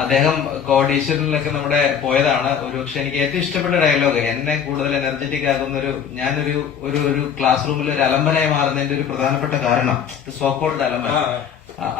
അദ്ദേഹം കോടീശ്വരനിലൊക്കെ നമ്മുടെ പോയതാണ്. ഒരുപക്ഷെ എനിക്ക് ഏറ്റവും ഇഷ്ടപ്പെട്ട ഡയലോഗ്, എന്നെ കൂടുതൽ എനർജറ്റിക് ആകുന്ന ഞാനൊരു ഒരു ക്ലാസ് റൂമിൽ ഒരു അലമ്പനായി മാറുന്നതിന്റെ ഒരു പ്രധാനപ്പെട്ട കാരണം സോക്കോൾഡ് അലമ്പൻ.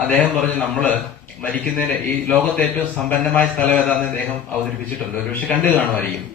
അദ്ദേഹം പറഞ്ഞു, നമ്മള് മരിക്കുന്നതിന് ഈ ലോകത്തെ ഏറ്റവും സമ്പന്നമായ സ്ഥലം ഏതാണെന്ന് അദ്ദേഹം അവതരിപ്പിച്ചിട്ടുണ്ട്. ഒരുപക്ഷെ കണ്ടു കാണുമായിരിക്കും.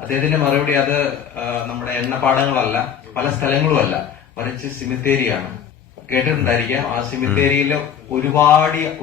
അദ്ദേഹത്തിന്റെ മറുപടി അത് നമ്മുടെ എണ്ണപ്പാടങ്ങളല്ല, പല സ്ഥലങ്ങളുമല്ല, മറിച്ച് സിമിത്തേരിയാണ്. കേട്ടിട്ടുണ്ടായിരിക്കാം. ആ സിമിത്തേരിയില്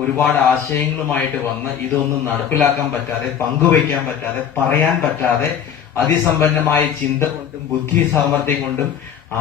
ഒരുപാട് ആശയങ്ങളുമായിട്ട് വന്ന് ഇതൊന്നും നടപ്പിലാക്കാൻ പറ്റാതെ, പങ്കുവയ്ക്കാൻ പറ്റാതെ, പറയാൻ പറ്റാതെ, അതിസമ്പന്നമായ ചിന്ത കൊണ്ടും ബുദ്ധി സാമർഥ്യം കൊണ്ടും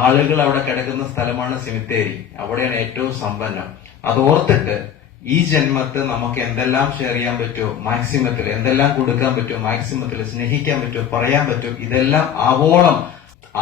ആളുകൾ അവിടെ കിടക്കുന്ന സ്ഥലമാണ് സിമിത്തേരി. അവിടെയാണ് ഏറ്റവും സമ്പന്നം. അതോർത്തിട്ട് ഈ ജന്മത്ത് നമുക്ക് എന്തെല്ലാം ഷെയർ ചെയ്യാൻ പറ്റുമോ മാക്സിമത്തിൽ, എന്തെല്ലാം കൊടുക്കാൻ പറ്റുമോ മാക്സിമത്തിൽ, സ്നേഹിക്കാൻ പറ്റുമോ, പറയാൻ പറ്റുമോ, ഇതെല്ലാം ആവോളം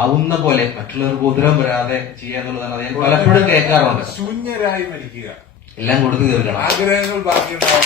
ആവുന്ന പോലെ മറ്റുള്ളവർക്ക് ഉപദ്രവം വരാതെ ചെയ്യാന്നുള്ളതാണ്. അത് ഞാൻ പലപ്പോഴും കേൾക്കാറുണ്ട്. ശൂന്യരായി മരിക്കുക, എല്ലാം കൊടുത്തു തീർക്കണം, ആഗ്രഹങ്ങൾ ബാക്കിയുണ്ടാവും.